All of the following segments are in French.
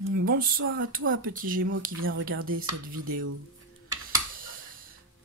Bonsoir à toi, petit Gémeaux qui vient regarder cette vidéo.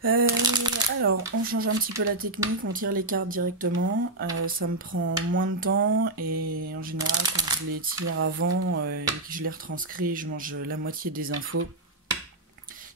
Alors, on change un petit peu la technique, on tire les cartes directement. Ça me prend moins de temps et en général, quand je les tire avant et que je les retranscris, je mange la moitié des infos.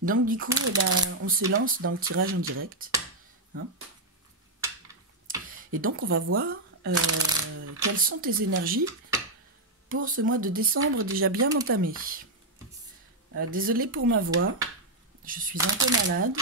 Donc du coup, on se lance dans le tirage en direct. Hein, et donc, on va voir quelles sont tes énergies pour ce mois de décembre déjà bien entamé. Désolée pour ma voix, je suis un peu malade.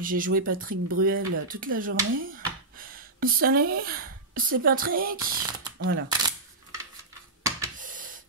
J'ai joué Patrick Bruel toute la journée. Salut, c'est Patrick. Voilà.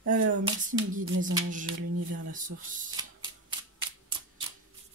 Alors, merci mes guides, mes anges, l'univers, la source,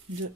de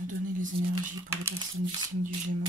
me donner les énergies pour les personnes du signe du Gémeaux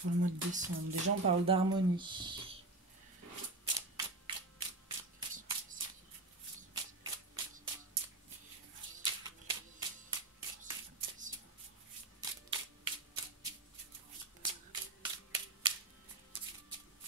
pour le mois de décembre. Déjà, on parle d'harmonie.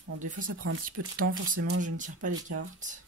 Bon, des fois, ça prend un petit peu de temps, forcément, je ne tire pas les cartes.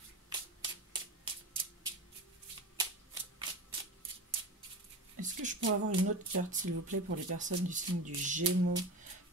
Est-ce que je pourrais avoir une autre carte, s'il vous plaît, pour les personnes du signe du Gémeaux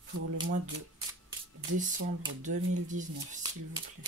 pour le mois de décembre 2019, s'il vous plaît.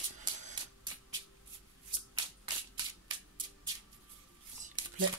S'il vous plaît.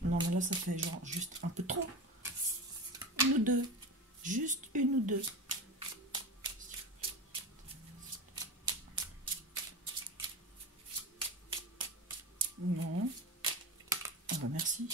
Non, mais là, ça fait genre juste un peu trop. Une ou deux. Juste une ou deux. Non. Ah bah merci.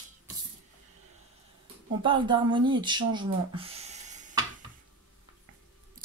On parle d'harmonie et de changement.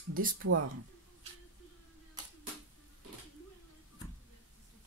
D'espoir.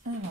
Alors.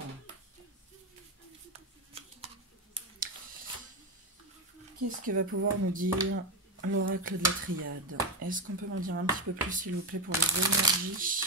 Qu'est-ce que va pouvoir nous dire l'oracle de la triade? Est-ce qu'on peut m'en dire un petit peu plus, s'il vous plaît, pour les énergies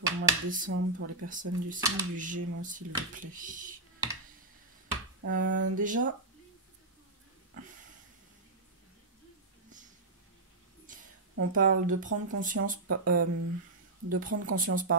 pour le mois de décembre, pour les personnes du signe du Gémeaux, s'il vous plaît. Déjà, on parle de prendre conscience par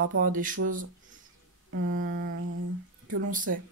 rapport à des choses que l'on sait,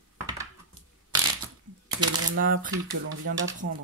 que l'on a appris, que l'on vient d'apprendre.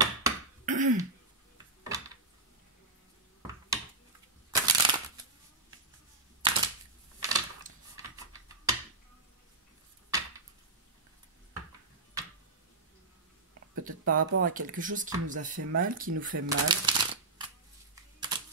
Peut-être par rapport à quelque chose qui nous a fait mal, qui nous fait mal.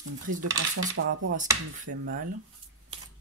Une prise de conscience par rapport à ce qui nous fait mal,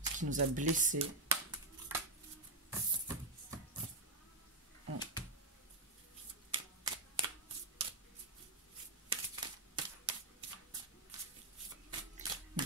ce qui nous a blessés.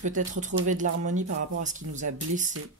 Peut-être retrouver de l'harmonie par rapport à ce qui nous a blessés.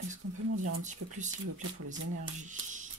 Est-ce qu'on peut m'en dire un petit peu plus, s'il vous plaît, pour les énergies?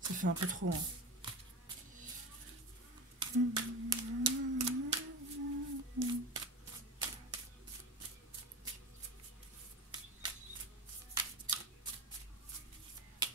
Ça fait un peu trop, hein.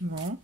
Bon.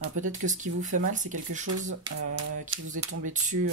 Alors peut-être que ce qui vous fait mal, c'est quelque chose qui vous est tombé dessus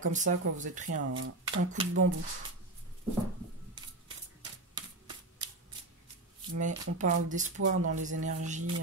comme ça, quoi. Vous êtes pris un coup de bambou. Mais on parle d'espoir dans les énergies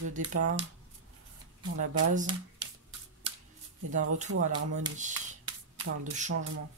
de départ, dans la base, et d'un retour à l'harmonie. On parle de changement.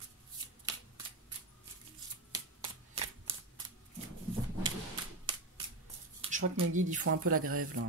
Je crois que mes guides, ils font un peu la grève, là.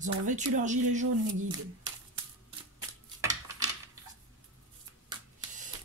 Ils ont revêtu leur gilet jaune, mes guides.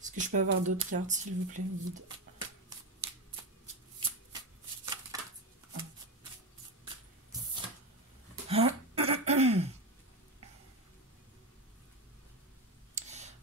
Est-ce que je peux avoir d'autres cartes, s'il vous plaît, mes guides?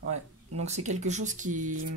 Ouais. Donc c'est quelque chose qui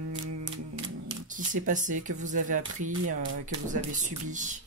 s'est passé, que vous avez appris, que vous avez subi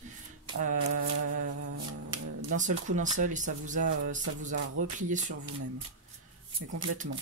d'un seul coup, d'un seul, et ça vous a replié sur vous-même. Mais complètement.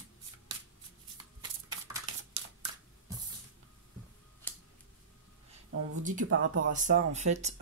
On vous dit que par rapport à ça, en fait,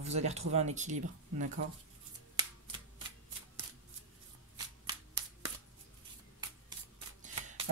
vous allez retrouver un équilibre, d'accord?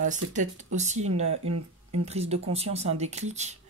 C'est peut-être aussi une prise de conscience, un déclic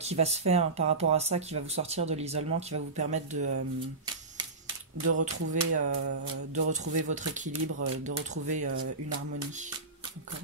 qui va se faire par rapport à ça, qui va vous sortir de l'isolement, qui va vous permettre de retrouver votre équilibre, de retrouver une harmonie. D'accord.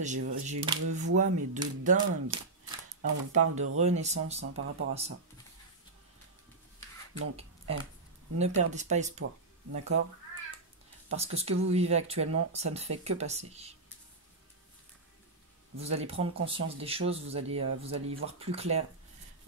J'ai une voix, mais de dingue. On vous parle de renaissance par rapport à ça. Donc, ne perdez pas espoir, d'accord? Parce que ce que vous vivez actuellement, ça ne fait que passer. Vous allez prendre conscience des choses, vous allez y voir plus clair,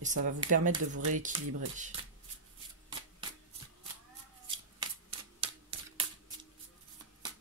et ça va vous permettre de vous rééquilibrer.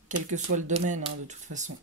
Quel que soit le domaine, de toute façon.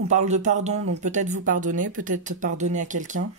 On parle de pardon, donc peut-être vous pardonner, peut-être pardonner à quelqu'un.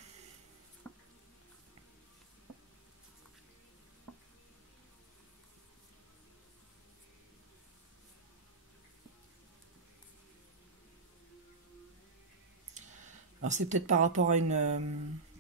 Alors c'est peut-être par rapport à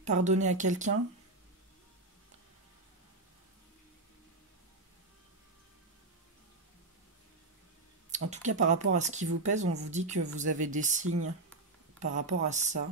pardonner à quelqu'un. En tout cas, par rapport à ce qui vous pèse, on vous dit que vous avez des signes par rapport à ça.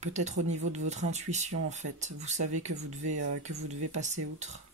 Peut-être au niveau de votre intuition, en fait. Vous savez que vous devez passer outre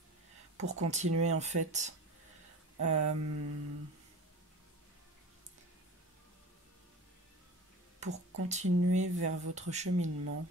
pour continuer, en fait. Pour continuer vers votre cheminement.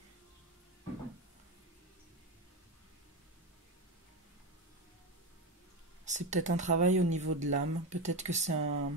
C'est peut-être un travail au niveau de l'âme. Peut-être que c'est un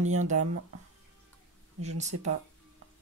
lien d'âme. Je ne sais pas.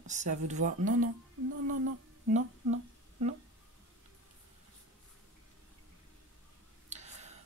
C'est à vous de voir. Non, non, non, non, non, non, non, non.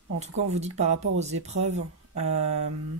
En tout cas, on vous dit que par rapport aux épreuves, que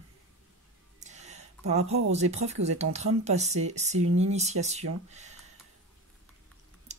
vous êtes en train de passer, c'est une initiation.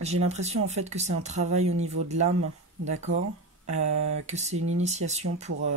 J'ai l'impression en fait que c'est un travail au niveau de l'âme, d'accord, que c'est une initiation pour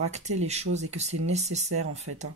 acter les choses et que c'est nécessaire en fait.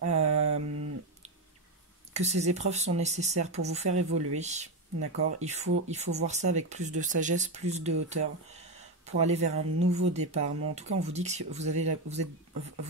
Que ces épreuves sont nécessaires pour vous faire évoluer, d'accord. Il faut voir ça avec plus de sagesse, plus de hauteur, pour aller vers un nouveau départ. Mais en tout cas, on vous dit que vous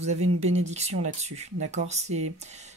avez une bénédiction là-dessus, d'accord.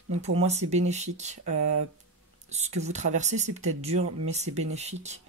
Donc pour moi, c'est bénéfique. Ce que vous traversez, c'est peut-être dur, mais c'est bénéfique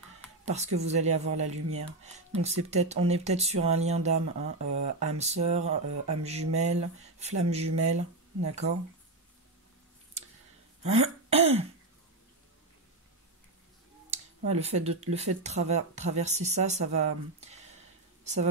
parce que vous allez avoir la lumière. Donc on est peut-être sur un lien d'âme, âme sœur, âme jumelle, flamme jumelle, d'accord. Ouais, le fait de traverser ça va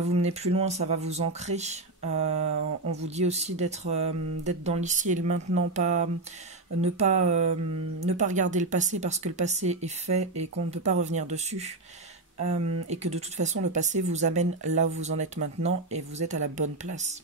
vous mener plus loin, ça va vous ancrer. On vous dit aussi d'être dans l'ici et le maintenant, ne pas regarder le passé parce que le passé est fait et qu'on ne peut pas revenir dessus. Et que de toute façon, le passé vous amène là où vous en êtes maintenant et vous êtes à la bonne place.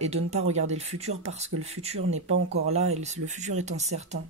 Et de ne pas regarder le futur parce que le futur n'est pas encore là et le futur est incertain.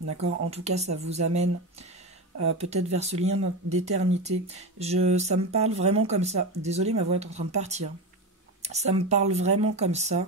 D'accord ? En tout cas, ça vous amène peut-être vers ce lien d'éternité. Ça me parle vraiment comme ça. Désolée, ma voix est en train de partir. Ça me parle vraiment comme ça.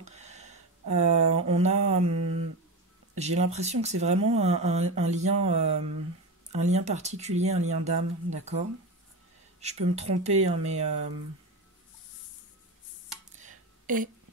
J'ai l'impression que c'est vraiment un lien particulier, un lien d'âme, d'accord ? Je peux me tromper, mais...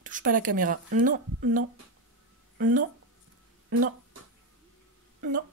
touche pas la caméra. Non, non, non, non, non.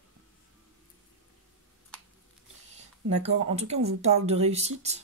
D'accord. En tout cas, on vous parle de réussite.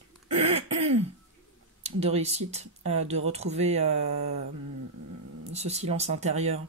De retrouver ce silence intérieur.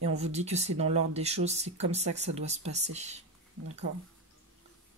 Et on vous dit que c'est dans l'ordre des choses, c'est comme ça que ça doit se passer. D'accord.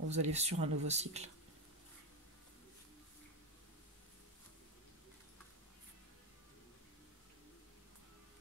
Vous allez sur un nouveau cycle.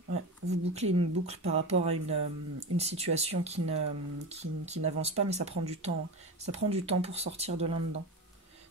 Ouais, vous bouclez une boucle par rapport à une situation qui n'avance pas, mais ça prend du temps, hein. Ça prend du temps pour sortir de là-dedans.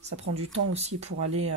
Ça prend du temps aussi pour aller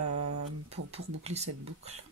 pour boucler cette boucle.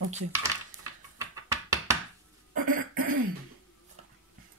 Ok.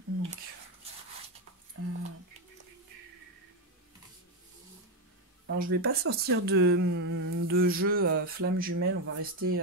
Donc, alors je vais pas sortir de jeu flamme jumelle, on va rester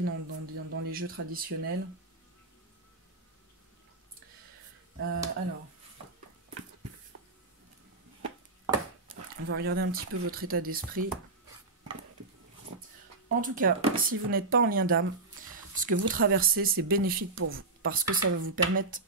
dans les jeux traditionnels. Alors, on va regarder un petit peu votre état d'esprit. En tout cas, si vous n'êtes pas en lien d'âme, ce que vous traversez, c'est bénéfique pour vous. Parce que ça va vous permettre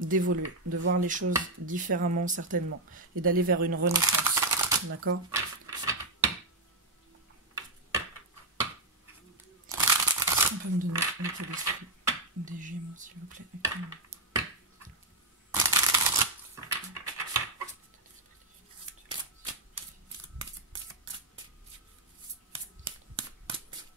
d'évoluer, de voir les choses différemment certainement. Et d'aller vers une renaissance. D'accord ? On peut me donner l'état d'esprit des Gémeaux, s'il vous plaît.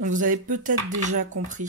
Donc vous avez peut-être déjà compris,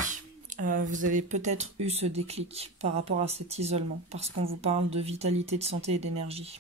vous avez peut-être eu ce déclic par rapport à cet isolement, parce qu'on vous parle de vitalité, de santé et d'énergie.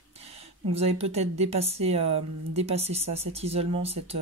Donc vous avez peut-être dépassé ça, cet isolement, cette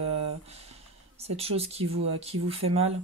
chose qui vous fait mal,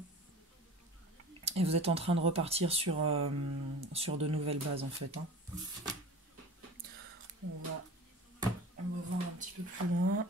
et vous êtes en train de repartir sur de nouvelles bases en fait. Hein. On va voir un petit peu plus loin.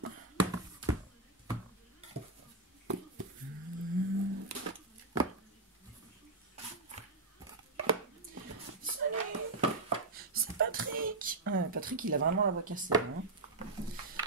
Patrick, il a vraiment la voix cassée. Hein.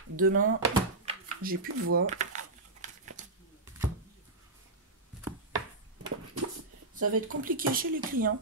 Demain, j'ai plus de voix. Ça va être compliqué chez les clients.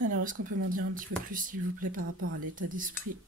Alors, est-ce qu'on peut m'en dire un petit peu plus, s'il vous plaît, par rapport à l'état d'esprit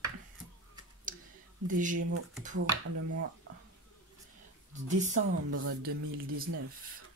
des Gémeaux pour le mois de décembre 2019 ?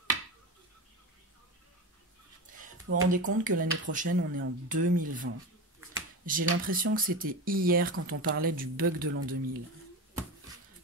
Vous vous rendez compte que l'année prochaine, on est en 2020. J'ai l'impression que c'était hier quand on parlait du bug de l'an 2000.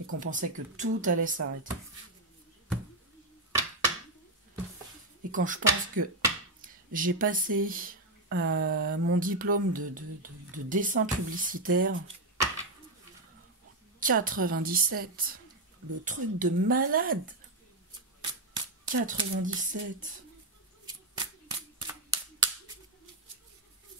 Et qu'on pensait que tout allait s'arrêter. Et quand je pense que j'ai passé mon diplôme de dessin publicitaire en 97, le truc de malade. 97.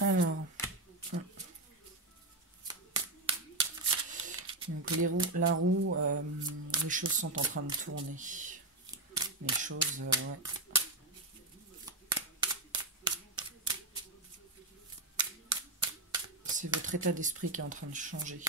Alors, donc la roue, les choses sont en train de tourner. Les choses, ouais. C'est votre état d'esprit qui est en train de changer.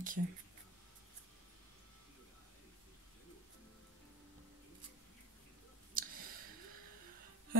Ok.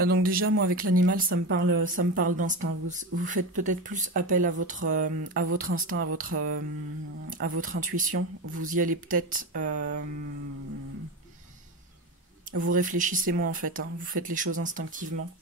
Donc déjà, moi, avec l'animal, ça me parle d'instinct. Vous faites peut-être plus appel à votre instinct, à votre intuition. Vous y allez peut-être... vous réfléchissez moins, en fait. Hein. Vous faites les choses instinctivement.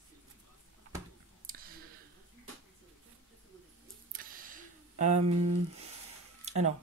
Alors,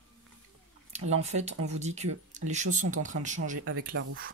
là, en fait, on vous dit que les choses sont en train de changer avec la roue.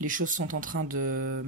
Les choses sont en train de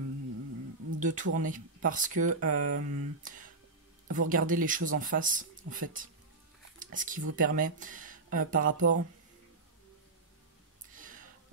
tourner parce que vous regardez les choses en face, en fait. Ce qui vous permet, par rapport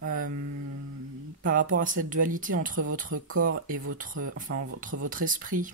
à cette dualité entre votre corps et votre esprit,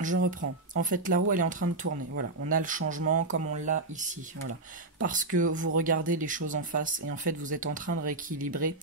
Je reprends. En fait, la roue, elle est en train de tourner. Voilà, on a le changement comme on l'a ici. Voilà, parce que vous regardez les choses en face et en fait, vous êtes en train de rééquilibrer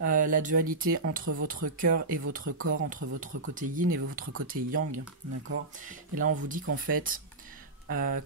la dualité entre votre cœur et votre corps, entre votre côté yin et votre côté yang. D'accord. Et là, on vous dit qu'en fait,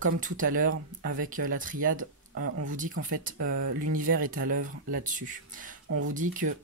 comme tout à l'heure avec la triade, on vous dit qu'en fait, l'univers est à l'œuvre là-dessus. On vous dit que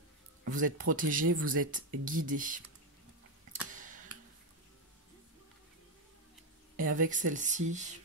vous êtes protégé, vous êtes guidé. Et avec celle-ci,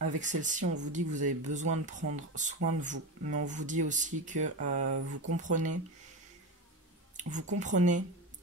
on vous dit que vous avez besoin de prendre soin de vous. Mais on vous dit aussi que vous comprenez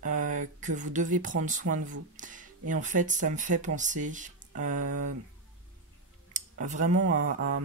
que vous devez prendre soin de vous. Et en fait, ça me fait penser vraiment à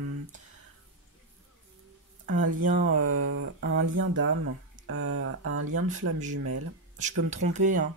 un lien d'âme, à un lien de flamme jumelle. Je peux me tromper, hein,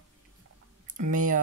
mais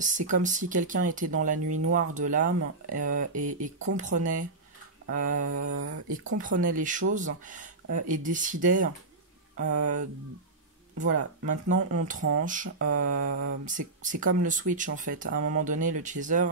c'est comme si quelqu'un était dans la nuit noire de l'âme et comprenait les choses et décidait voilà, maintenant on tranche. C'est comme le switch en fait. À un moment donné, le chaser,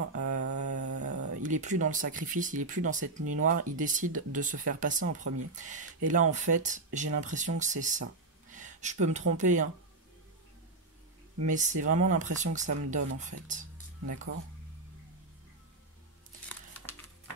il est plus dans le sacrifice, il est plus dans cette nuit noire. Il décide de se faire passer en premier. Et là, en fait, j'ai l'impression que c'est ça. Je peux me tromper, hein, mais c'est vraiment l'impression que ça me donne en fait. D'accord ?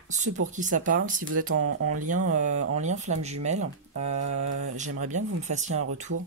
Ceux pour qui ça parle, si vous êtes en lien flamme jumelle, j'aimerais bien que vous me fassiez un retour.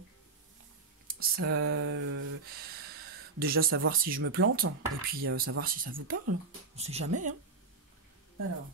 Déjà savoir si je me plante, et puis savoir si ça vous parle. On sait jamais, hein. Alors,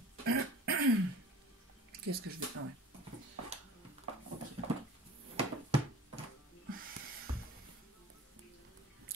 qu'est-ce que je vais... Ah ouais. Okay.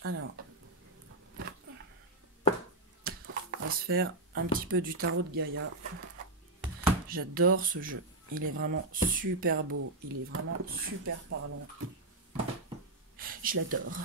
Alors, on va se faire un petit peu du tarot de Gaïa. J'adore ce jeu. Il est vraiment super beau. Il est vraiment super parlant. Je l'adore.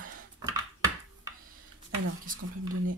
Alors, qu'est-ce qu'on peut me donner?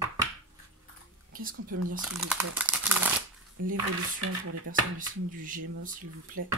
Qu'est-ce qu'on peut me dire, s'il vous plaît, pour l'évolution pour les personnes du signe du Gémeaux, s'il vous plaît,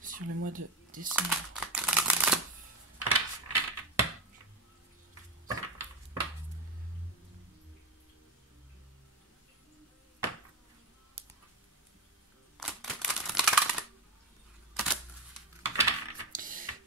sur le mois de décembre?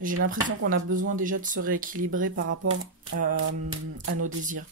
J'ai l'impression qu'on a besoin déjà de se rééquilibrer par rapport à nos désirs.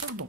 Pardon.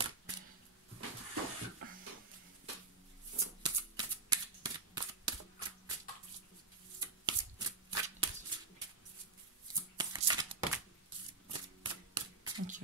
Ok.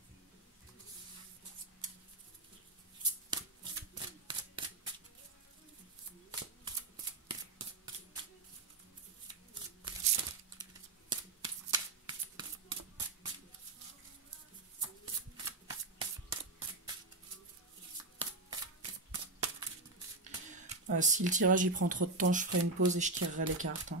Si le tirage il prend trop de temps, je ferai une pause et je tirerai les cartes. Hein.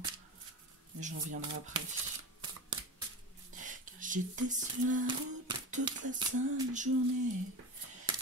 Mais j'en reviendrai après. Car j'étais sur la route toute la sainte journée.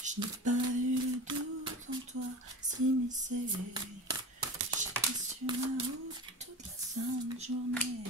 Je n'ai pas eu le doute en toi s'immiscer. J'étais sur la route toute la sainte journée.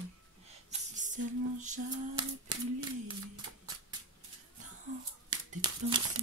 Si seulement j'avais pu lire dans tes pensées.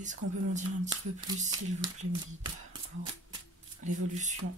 Est-ce qu'on peut m'en dire un petit peu plus, s'il vous plaît, me guide, pour l'évolution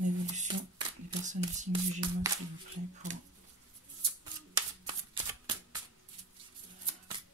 des personnes du signe du Gémeaux, s'il vous plaît,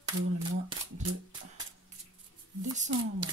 pour le mois de décembre.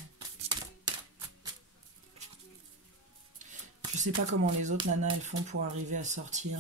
Je sais pas comment les autres nanas elles font pour arriver à sortir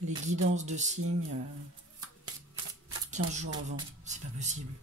les guidances de signes 15 jours avant, c'est pas possible.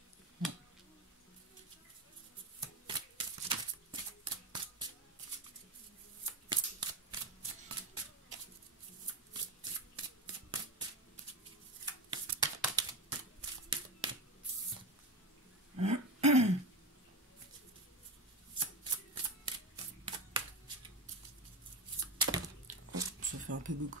beaucoup.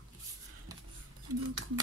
Pas beaucoup.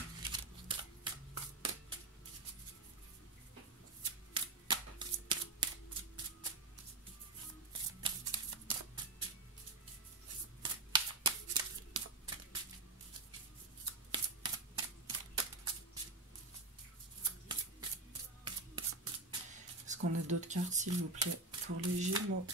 Est-ce qu'on a d'autres cartes, s'il vous plaît, pour les Gémeaux,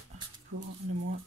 pour le mois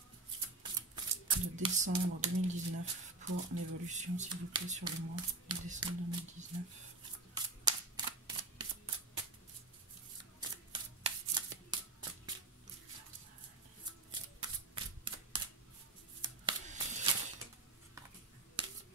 de décembre 2019, pour l'évolution, s'il vous plaît, sur le mois de décembre 2019.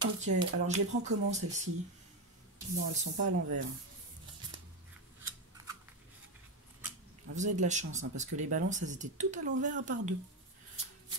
Ok, alors je les prends comment, celles-ci? Non, elles sont pas à l'envers. Vous avez de la chance, hein, parce que les balances, elles étaient toutes à l'envers à part deux.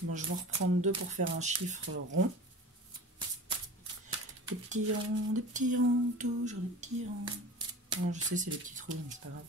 Bon, je vais en reprendre deux pour faire un chiffre rond. Des petits ronds, toujours des petits ronds. Non, je sais, c'est les petits trous, mais c'est pas grave.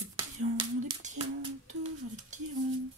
Des petits ronds, toujours des petits ronds.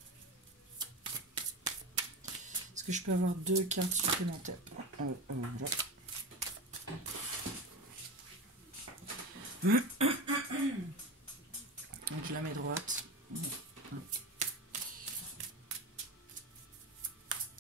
Est-ce que je peux avoir deux cartes supplémentaires? Voilà. Donc je la mets droite.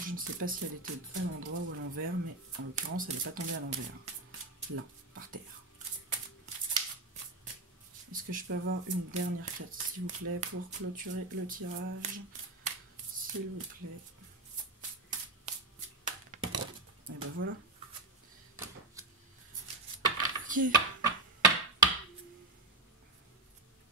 Je ne sais pas si elle était à l'endroit ou à l'envers, mais en l'occurrence, elle n'est pas tombée à l'envers. Là, par terre. Est-ce que je peux avoir une dernière carte, s'il vous plaît, pour clôturer le tirage? S'il vous plaît. Et ben voilà. Ok.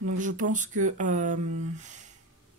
Donc je pense que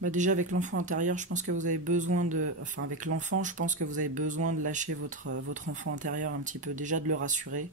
déjà avec l'enfant intérieur, je pense que vous avez besoin de... Enfin avec l'enfant, je pense que vous avez besoin de lâcher votre enfant intérieur un petit peu. Déjà de le rassurer.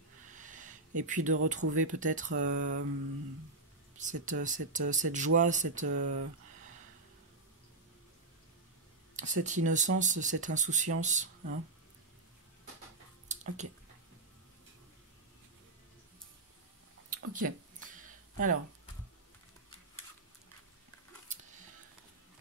Et puis de retrouver peut-être cette joie, cette innocence, cette insouciance. Hein. Ok. Ok. Alors...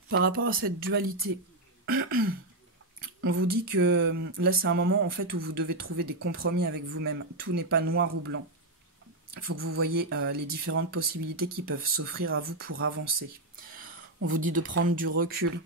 Par rapport à cette dualité, on vous dit que là c'est un moment en fait où vous devez trouver des compromis avec vous-même. Tout n'est pas noir ou blanc. Il faut que vous voyez les différentes possibilités qui peuvent s'offrir à vous pour avancer. On vous dit de prendre du recul,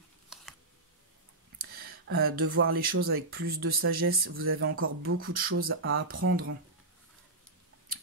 de voir les choses avec plus de sagesse. Vous avez encore beaucoup de choses à apprendre.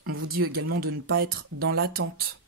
On vous dit également de ne pas être dans l'attente.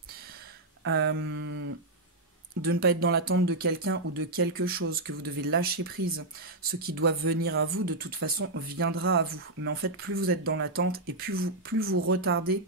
De ne pas être dans l'attente de quelqu'un ou de quelque chose, que vous devez lâcher prise. Ce qui doit venir à vous, de toute façon, viendra à vous. Mais en fait, plus vous êtes dans l'attente et plus vous retardez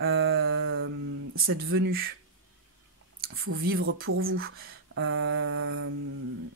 cette venue. Il faut vivre pour vous. Comme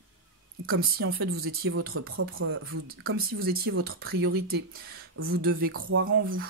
si en fait vous étiez votre propre... comme si vous étiez votre priorité. Vous devez croire en vous.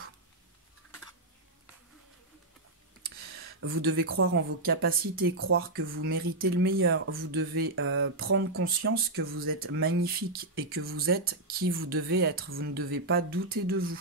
Vous devez croire en vos capacités, croire que vous méritez le meilleur. Vous devez prendre conscience que vous êtes magnifique et que vous êtes qui vous devez être. Vous ne devez pas douter de vous.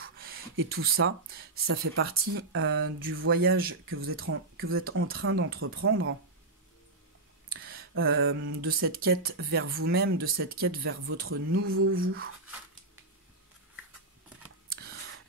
Et tout ça, ça fait partie du voyage que vous êtes en train d'entreprendre, de cette quête vers vous-même, de cette quête vers votre nouveau vous.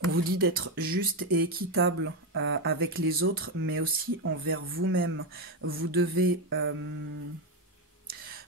On vous dit d'être juste et équitable avec les autres, mais aussi envers vous-même. Vous devez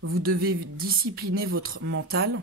discipliner votre mental,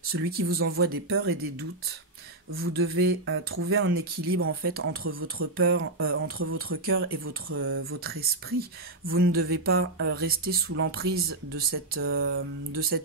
celui qui vous envoie des peurs et des doutes. Vous devez trouver un équilibre en fait entre votre peur, entre votre cœur et votre esprit. Vous ne devez pas rester sous l'emprise de cet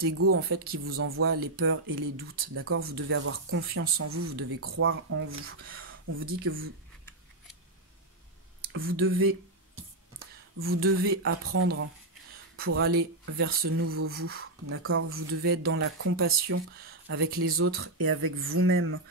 ego en fait qui vous envoie les peurs et les doutes. D'accord ? Vous devez avoir confiance en vous. Vous devez croire en vous. On vous dit que vous devez apprendre pour aller vers ce nouveau vous. D'accord ? Vous devez être dans la compassion avec les autres et avec vous-même.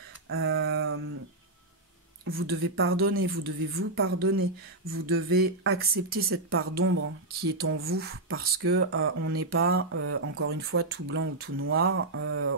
Vous devez pardonner, vous devez vous pardonner, vous devez accepter cette part d'ombre qui est en vous, parce que on n'est pas, encore une fois, tout blanc ou tout noir,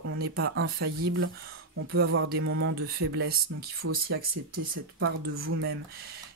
on n'est pas infaillible, On peut avoir des moments de faiblesse, donc il faut aussi accepter cette part de vous-même.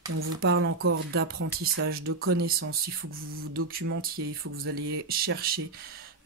Et on vous parle encore d'apprentissage, de connaissances. Il faut que vous vous documentiez, il faut que vous alliez chercher,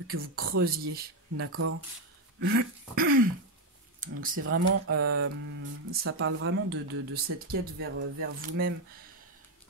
que vous creusiez, d'accord? Donc c'est vraiment, ça parle vraiment de cette quête vers vous-même,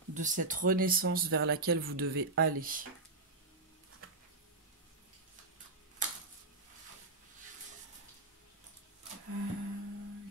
de cette renaissance vers laquelle vous devez aller.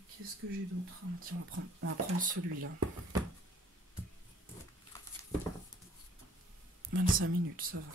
Qu'est-ce que j'ai d'autre? Tiens, on va prendre celui-là. 25 minutes, ça va.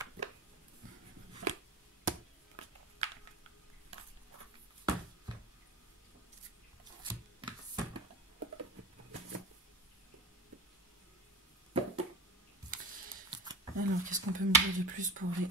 Alors, qu'est-ce qu'on peut me dire de plus pour les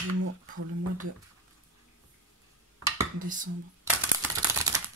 Gémeaux pour le mois de décembre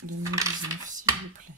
2019, s'il vous plaît?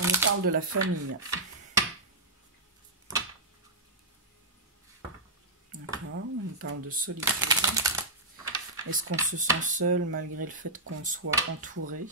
On nous parle de la famille. D'accord, on nous parle de solitude. Est-ce qu'on se sent seul malgré le fait qu'on soit entouré?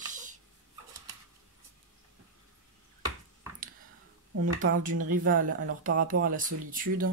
On nous parle d'une rivale. Alors par rapport à la solitude,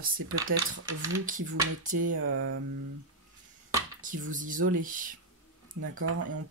c'est peut-être vous qui vous mettez, qui vous isolez. D'accord? Et on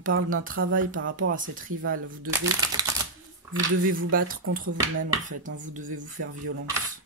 parle d'un travail par rapport à cette rivale. Vous devez vous battre contre vous-même en fait. Hein, vous devez vous faire violence.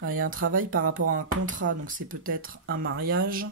Alors, il y a un travail par rapport à un contrat. Donc c'est peut-être un mariage.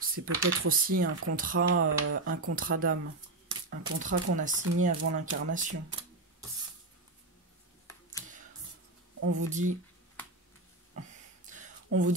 C'est peut-être aussi un contrat d'âme. Un contrat qu'on a signé avant l'incarnation. On vous dit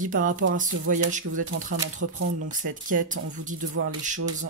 par rapport à ce voyage que vous êtes en train d'entreprendre, donc cette quête, on vous dit de voir les choses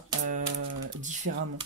différemment.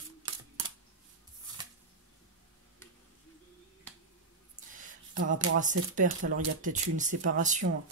Par rapport à cette perte, alors il y a peut-être eu une séparation,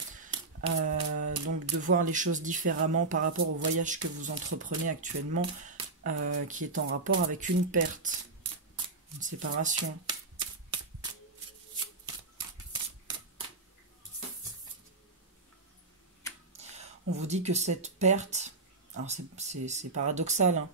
donc de voir les choses différemment par rapport au voyage que vous entreprenez actuellement, qui est en rapport avec une perte, une séparation. On vous dit que cette perte, alors c'est paradoxal, hein,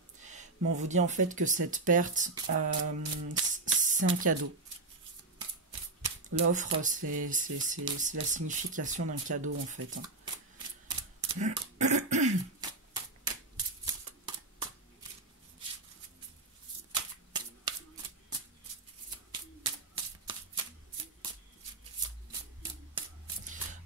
mais on vous dit en fait que cette perte, c'est un cadeau. L'offre, c'est la signification d'un cadeau en fait. Hein.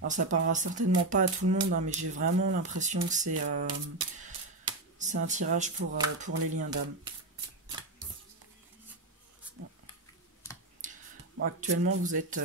Alors ça parlera certainement pas à tout le monde, hein, mais j'ai vraiment l'impression que c'est un tirage pour les liens d'âme. Bon, actuellement vous êtes...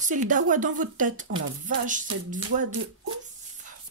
C'est le dawa dans votre tête. Oh la vache, cette voix de ouf.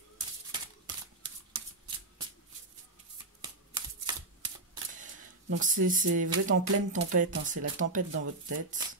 Donc vous êtes en pleine tempête, hein, c'est la tempête dans votre tête.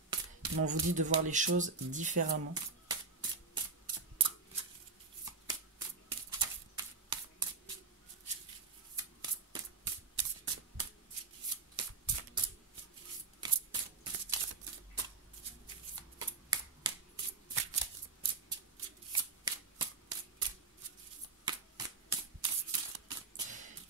Mais on vous dit de voir les choses différemment.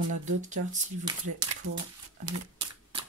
On a d'autres cartes, s'il vous plaît, pour les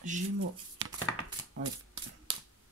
Gémeaux. Oui.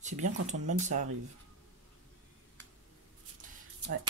C'est bien quand on demande, ça arrive. Ouais.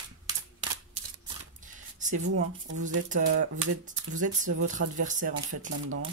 C'est vous, hein. Vous êtes votre adversaire, en fait, là-dedans.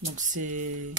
Donc, c'est...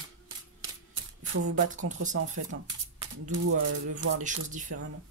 Il faut vous battre contre ça, en fait. Hein. D'où de voir les choses différemment.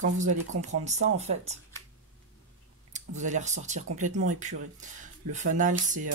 Quand vous allez comprendre ça, en fait, vous allez ressortir complètement épuré. Le fanal, c'est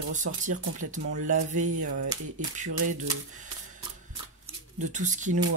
ressortir complètement lavé et épuré de tout ce qui nous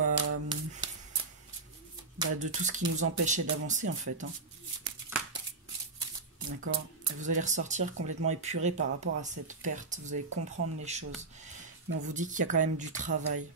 empêchait d'avancer, en fait. Hein. D'accord? Vous allez ressortir complètement épuré par rapport à cette perte. Vous allez comprendre les choses. Mais on vous dit qu'il y a quand même du travail.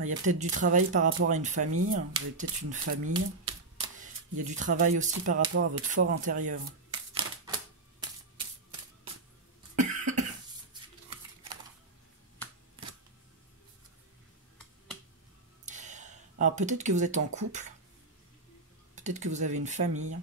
Il y a peut-être du travail par rapport à une famille. Vous avez peut-être une famille. Il y a du travail aussi par rapport à votre fort intérieur. Alors peut-être que vous êtes en couple. Peut-être que vous avez une famille.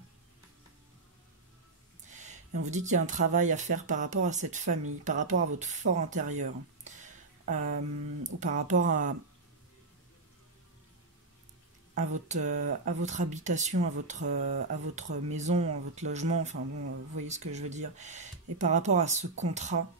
Et on vous dit qu'il y a un travail à faire par rapport à cette famille, par rapport à votre fort intérieur. Ou par rapport à votre habitation, à votre maison, à votre logement, enfin bon, vous voyez ce que je veux dire. Et par rapport à ce contrat,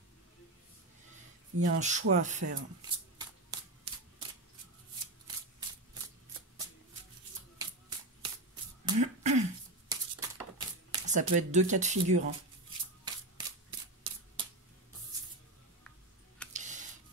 il y a un choix à faire. Ça peut être deux cas de figure. Hein.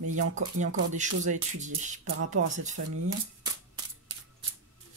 Mais il y a encore des choses à étudier par rapport à cette famille,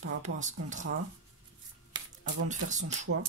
par rapport à ce contrat, avant de faire son choix.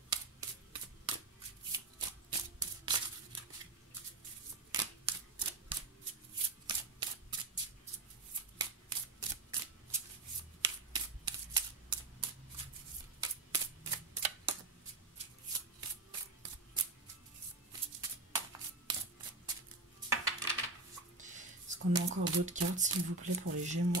Est-ce qu'on a encore d'autres cartes, s'il vous plaît, pour les Gémeaux?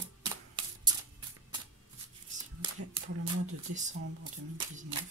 S'il vous plaît, pour le mois de décembre 2019.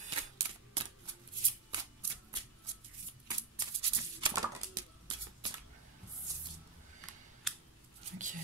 Ok.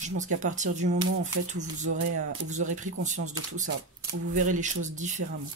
Je pense qu'à partir du moment, en fait, où vous aurez pris conscience de tout ça, où vous verrez les choses différemment.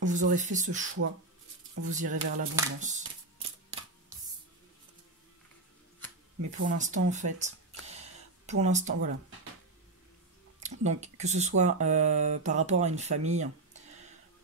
Vous aurez fait ce choix, vous irez vers l'abondance. Mais pour l'instant, en fait, voilà. Donc, que ce soit par rapport à une famille,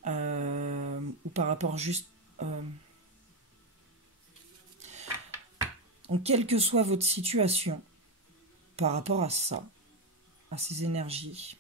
ou par rapport juste... donc, quelle que soit votre situation, par rapport à ça, à ces énergies,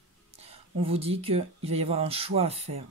on vous dit qu'il va y avoir un choix à faire.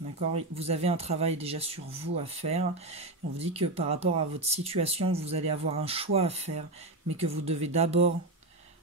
D'accord? Vous avez un travail déjà sur vous à faire. On vous dit que par rapport à votre situation, vous allez avoir un choix à faire, mais que vous devez d'abord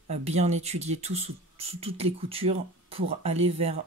bien étudier tout sous toutes les coutures pour aller vers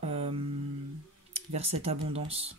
cette abondance.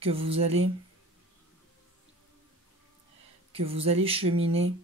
Que vous allez cheminer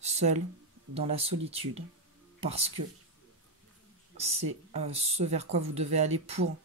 seul dans la solitude, parce que c'est ce vers quoi vous devez aller pour...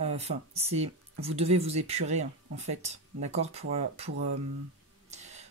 vous devez vous épurer, hein, en fait, d'accord,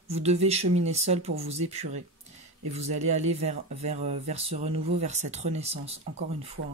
vous devez cheminer seul pour vous épurer. Et vous allez aller vers ce renouveau, vers cette renaissance. Encore une fois, hein.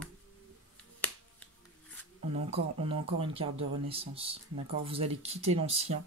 On a encore une carte de renaissance, d'accord. Vous allez quitter l'ancien.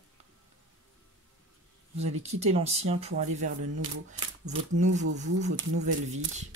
Vous allez quitter l'ancien pour aller vers le nouveau. Votre nouveau vous, votre nouvelle vie.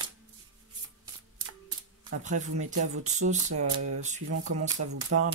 Après, vous mettez à votre sauce, suivant comment ça vous parle.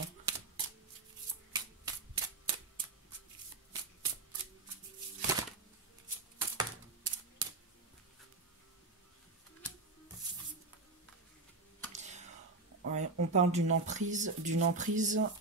Ouais, on parle d'une emprise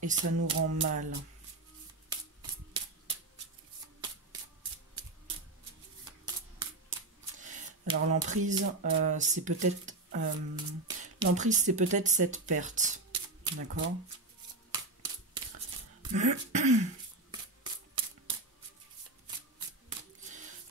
et ça nous rend mal. Alors l'emprise, c'est peut-être... l'emprise, c'est peut-être cette perte, d'accord.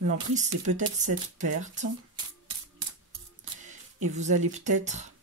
L'emprise, c'est peut-être cette perte. Et vous allez peut-être...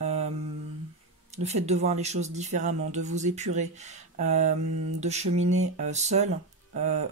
le fait de voir les choses différemment, de vous épurer, de cheminer seul,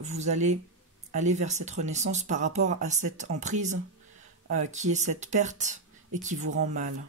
vous allez aller vers cette renaissance par rapport à cette emprise qui est cette perte et qui vous rend mal.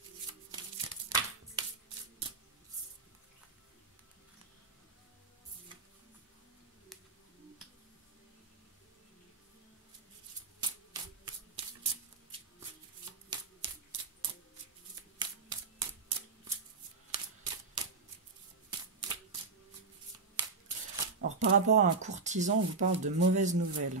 Alors, par rapport à un courtisan, on vous parle de mauvaises nouvelles.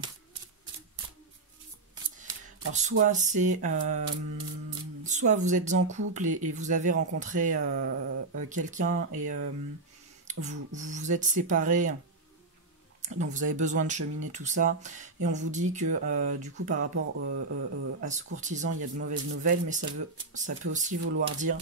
Alors, soit soit vous êtes en couple et vous avez rencontré quelqu'un et vous êtes séparés, donc vous avez besoin de cheminer tout ça, et on vous dit que du coup par rapport à ce courtisan, il y a de mauvaises nouvelles, mais ça peut aussi vouloir dire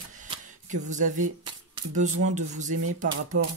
que vous avez besoin de vous aimer par rapport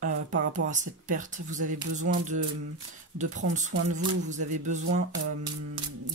à cette perte. Vous avez besoin de prendre soin de vous, vous avez besoin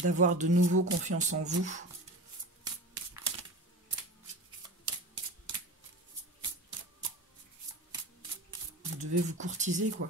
d'avoir de nouveau confiance en vous. Vous devez vous courtiser, quoi.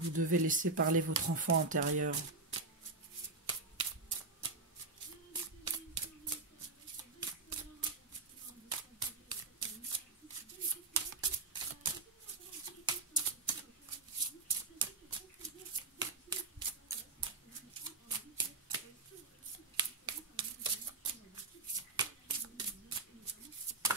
Vous devez laisser parler votre enfant intérieur.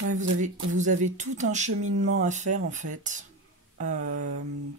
Ouais, vous avez tout un cheminement à faire en fait.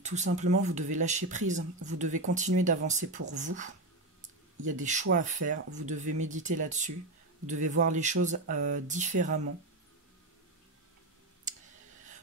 Tout simplement, vous devez lâcher prise. Vous devez continuer d'avancer pour vous. Il y a des choix à faire. Vous devez méditer là-dessus. Vous devez voir les choses différemment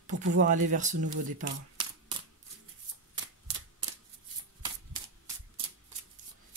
pour pouvoir aller vers ce nouveau départ.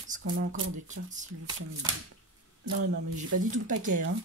Est-ce qu'on a encore des cartes, s'il vous plaît? Non, non, mais j'ai pas dit tout le paquet, hein.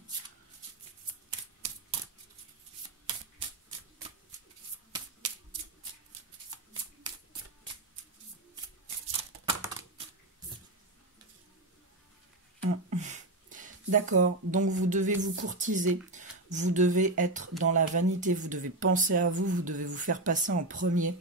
D'accord, donc vous devez vous courtiser, vous devez être dans la vanité, vous devez penser à vous, vous devez vous faire passer en premier.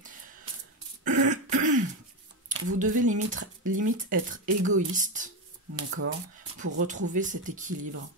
Vous devez limite être égoïste, d'accord, pour retrouver cet équilibre.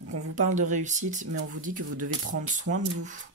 Donc on vous parle de réussite, mais on vous dit que vous devez prendre soin de vous.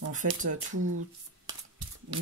En fait,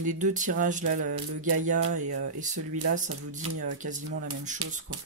les deux tirages, là, le Gaïa et celui-là, ça vous dit quasiment la même chose, quoi.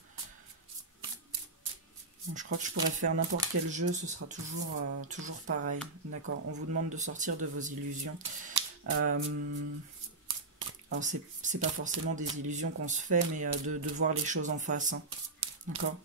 Donc, je crois que je pourrais faire n'importe quel jeu, ce sera toujours pareil. D'accord, on vous demande de sortir de vos illusions. Alors, c'est pas forcément des illusions qu'on se fait, mais de voir les choses en face. Hein. D'accord ?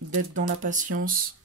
D'être dans la patience.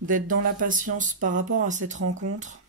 D'être dans la patience par rapport à cette rencontre.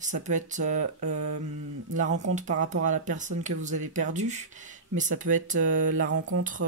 Ça peut être la rencontre par rapport à la personne que vous avez perdue, mais ça peut être la rencontre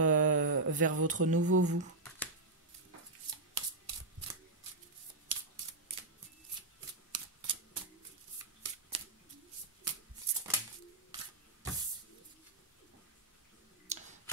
vers votre nouveau vous.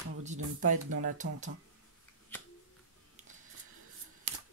On vous dit de ne pas être dans l'attente. Hein.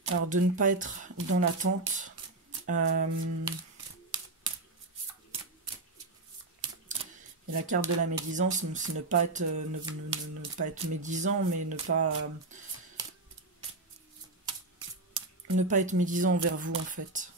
Alors, de ne pas être dans l'attente... Et la carte de la médisance, c'est ne pas être médisant, mais ne pas être médisant envers vous, en fait.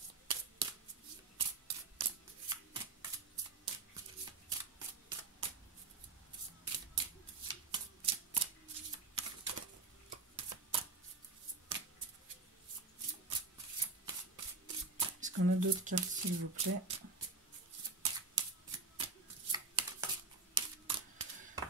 Est-ce qu'on a d'autres cartes, s'il vous plaît ?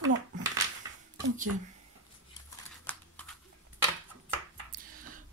Non. Ok.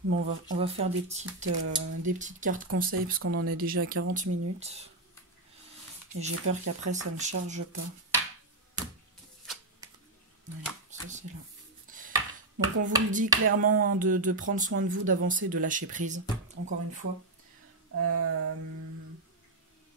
Bon, on va faire des petites cartes conseils parce qu'on en est déjà à 40 minutes. Et j'ai peur qu'après ça ne charge pas. Voilà, ça c'est là. Donc on vous le dit clairement hein, de prendre soin de vous, d'avancer, de lâcher prise. Encore une fois.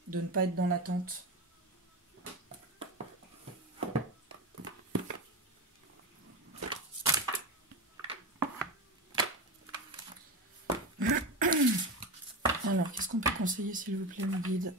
De ne pas être dans l'attente. Alors, qu'est-ce qu'on peut conseiller, s'il vous plaît, mon guide?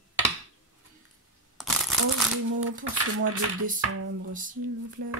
aux Gémeaux pour ce mois de décembre, s'il vous plaît.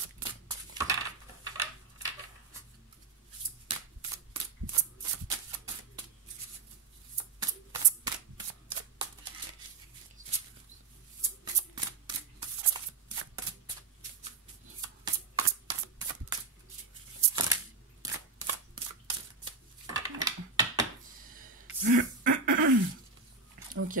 Ok.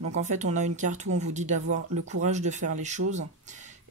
Donc en fait, on a une carte où on vous dit d'avoir le courage de faire les choses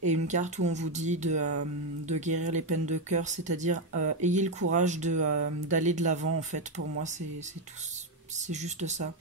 et une carte où on vous dit de guérir les peines de cœur, c'est-à-dire ayez le courage d'aller de l'avant en fait. Pour moi, c'est tout, c'est juste ça.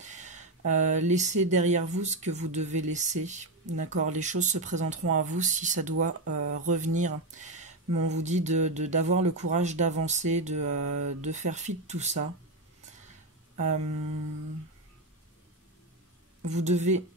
Laissez derrière vous ce que vous devez laisser. D'accord, les choses se présenteront à vous si ça doit revenir. Mais on vous dit d'avoir le courage d'avancer, de faire fi de tout ça. Vous devez...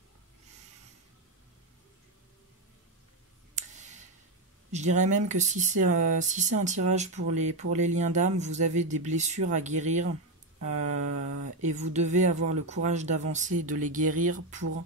Je dirais même que si c'est un tirage pour les liens d'âme, vous avez des blessures à guérir et vous devez avoir le courage d'avancer, de les guérir pour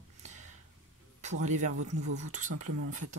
aller vers votre nouveau vous, tout simplement, en fait.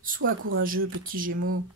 Sois courageux, petit Gémeaux.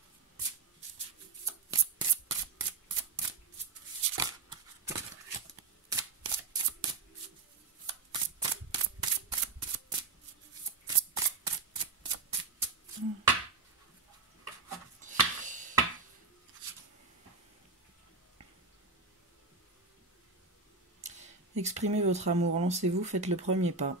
Exprimez votre amour, lancez-vous, faites le premier pas.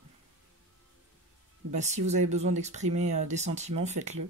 Bah, si vous avez besoin d'exprimer des sentiments, faites-le.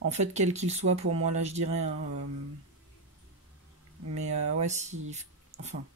En fait, quel qu'il soit, pour moi, là, je dirais... Hein, mais ouais, si... Enfin...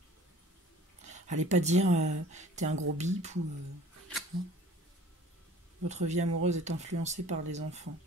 Allez pas dire t'es un gros bip ou... Hein. Votre vie amoureuse est influencée par les enfants.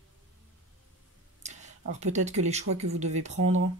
Alors peut-être que les choix que vous devez prendre,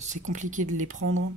c'est compliqué de les prendre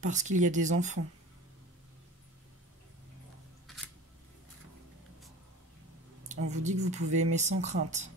parce qu'il y a des enfants. On vous dit que vous pouvez aimer sans crainte.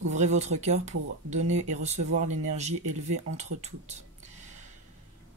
Ouvrez votre cœur pour donner et recevoir l'énergie élevée entre toutes.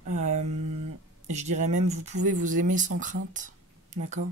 Je dirais même, vous pouvez vous aimer sans crainte. D'accord ?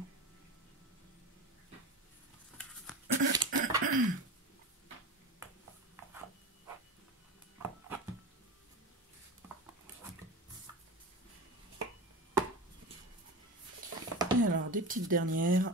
Et alors, des petites dernières.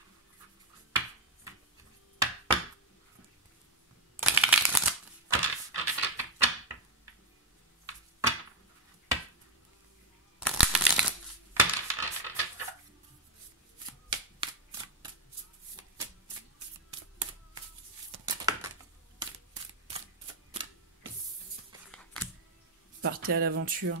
Partez à l'aventure.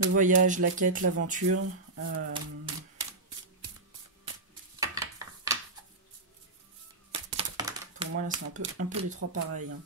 Le voyage, la quête, l'aventure. Pour moi, là, c'est un peu les trois pareils. Hein.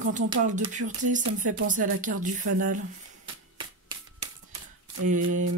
Quand on parle de pureté, ça me fait penser à la carte du fanal. Et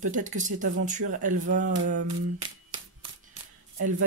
peut-être que cette aventure, elle va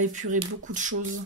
épurer beaucoup de choses.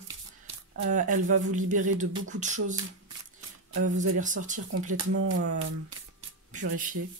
Elle va vous libérer de beaucoup de choses. Vous allez ressortir complètement purifié.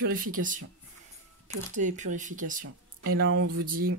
Purification. Pureté et purification. Et là, on vous dit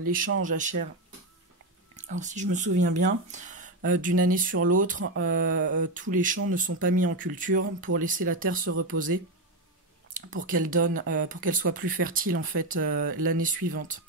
l'échange à chair. Alors, si je me souviens bien, d'une année sur l'autre, tous les champs ne sont pas mis en culture pour laisser la terre se reposer, pour qu'elle soit plus fertile en fait l'année suivante.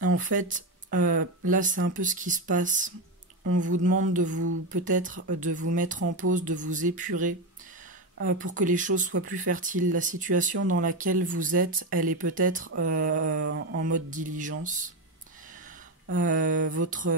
En fait, là, c'est un peu ce qui se passe. On vous demande peut-être de vous mettre en pause, de vous épurer pour que les choses soient plus fertiles. La situation dans laquelle vous êtes, elle est peut-être en mode diligence. Votre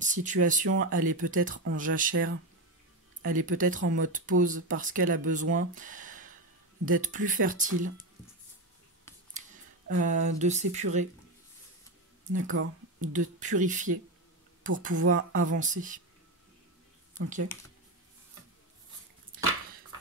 situation, elle est peut-être en jachère. Elle est peut-être en mode pause parce qu'elle a besoin d'être plus fertile, de s'épurer, d'accord, de purifier pour pouvoir avancer. Ok ?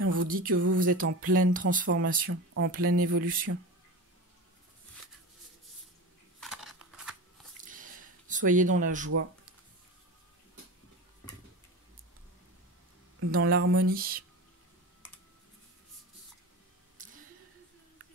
Et on vous dit que vous êtes en pleine transformation, en pleine évolution. Soyez dans la joie, dans l'harmonie.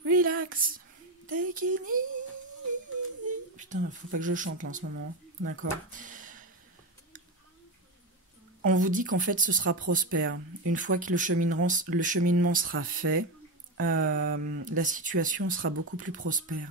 Relax, take it easy. Putain, faut pas que je chante là en ce moment. D'accord. On vous dit qu'en fait ce sera prospère. Une fois que le cheminement sera fait, la situation sera beaucoup plus prospère.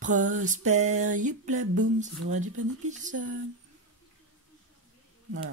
Prospère, youpla boum, ça faudra du pain d'épices. Voilà.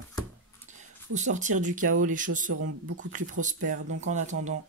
Au sortir du chaos, les choses seront beaucoup plus prospères. Donc en attendant,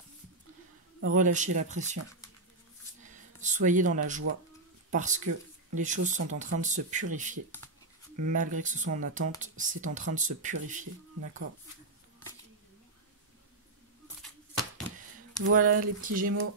relâchez la pression. Soyez dans la joie, parce que les choses sont en train de se purifier. Malgré que ce soit en attente, c'est en train de se purifier. D'accord ? Voilà les petits Gémeaux.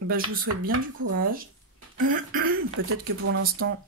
Bah, je vous souhaite bien du courage. Peut-être que pour l'instant,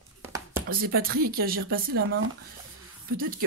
c'est Patrick, j'ai repassé la main. Peut-être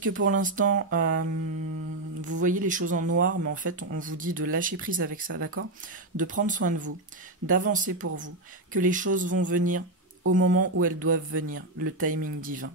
que pour l'instant, vous voyez les choses en noir, mais en fait, on vous dit de lâcher prise avec ça, d'accord ? De prendre soin de vous, d'avancer pour vous, que les choses vont venir au moment où elles doivent venir, le timing divin.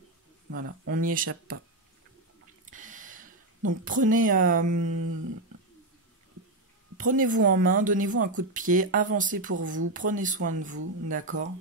Voilà, on n'y échappe pas. Donc prenez-vous en main, donnez-vous un coup de pied, avancez pour vous, prenez soin de vous, d'accord ?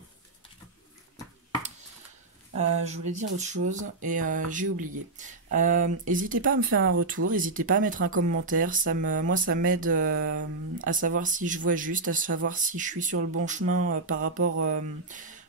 Je voulais dire autre chose et j'ai oublié. N'hésitez pas à me faire un retour, n'hésitez pas à mettre un commentaire. Moi, ça m'aide à savoir si je vois juste, à savoir si je suis sur le bon chemin par rapport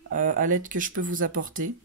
à l'aide que je peux vous apporter.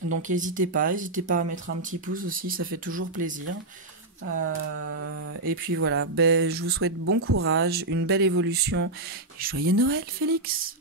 Donc, n'hésitez pas à mettre un petit pouce aussi, ça fait toujours plaisir. Et puis voilà, je vous souhaite bon courage, une belle évolution et joyeux Noël, Félix!